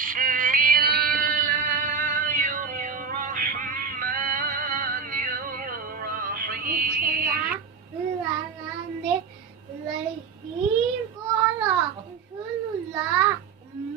बिस्मिल्लाहिर्रहमानिर्रहीम क़ाला रसूलुल्लाह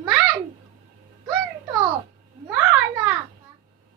मन कुन्तु मौला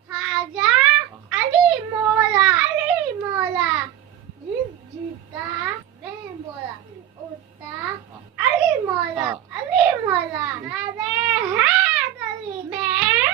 हाजा अली मौला जिसका मैं मौला उता अली मौला अरे है अली मैं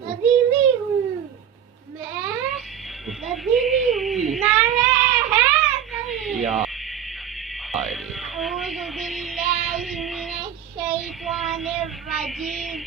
गदीनी हूँ नारे है अली अऊज़ु बिल्लाहि मिनश शैतानिर रजीम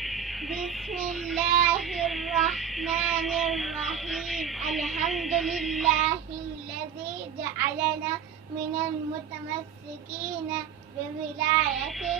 बिस्मिल्लाहिर्रहमानिर्रहीम अल्हम्दुलिल्लाहिल्लज़ी जअलना मिनल मुतमस्सिकीन बिविलायति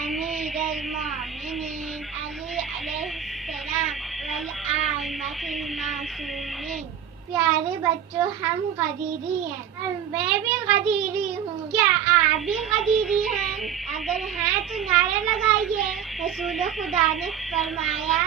अमीरुल मोमिनीन अली अलैहिस्सलाम वल आइम्मतिल मासूमीन। प्यारे बच्चों, हम गदीरी हैं और मैं भी गदीरी हूँ। क्या आप भी गदीरी हैं? अगर हैं तो नारे लगाइए। रसूल खुदा ने फरमाया,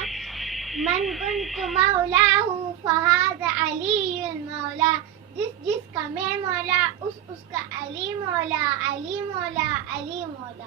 मन कुन्तु मौलाहु फहाज़ा अलीयुल मौला। जिसका मैं मौला उसका अली मौला।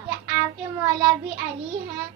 क्या आपके मौला भी अली हैं?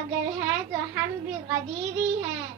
अगर हैं तो हम भी गदीरी हैं।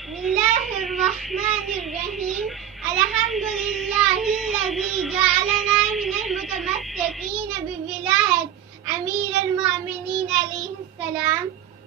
बिस्मिल्लाहिर्रहमानिर्रहीम अल्हम्दुलिल्लाहिल्लज़ी जअलना मिनल मुतमस्सिकीन बिविलायत अमीरुल मोमिनीन अलैहिस्सलाम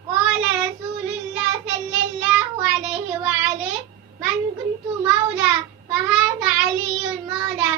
क़ाला रसूलुल्लाह सल्लल्लाहु अलैहि वसल्लम मन कुन्तु मौला फहाज़ा अलीयुल मौला।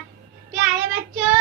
प्यारे बच्चों,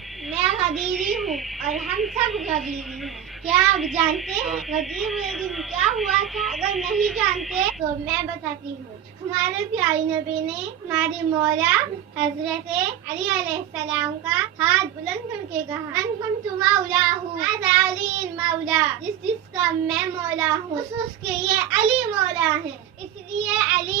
मैं गदीरी हूँ और हम सब गदीरी हैं। क्या आप जानते हैं गदीर में दिन क्या हुआ था? अगर नहीं जानते तो मैं बताती हूँ। हमारे प्यारे नबी ने हमारे मौला हजरत अली अलैहिस्सलाम का हाथ बुलंद करके कहा, मन कुन्तु मौलाहु फहाज़ा अलीयुल मौला। जिसका मैं मौला हूँ उसके ये अली मौला है। इसलिए अली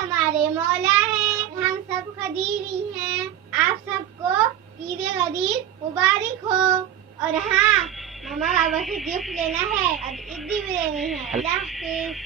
हमारे मौला है। हम सब गदीरी हैं। आप सबको ईद गदीर मुबारक हो। और हाँ, मामा बाबा से गिफ्ट लेना है और ईद भी लेनी है। अल्लाह हाफिज़।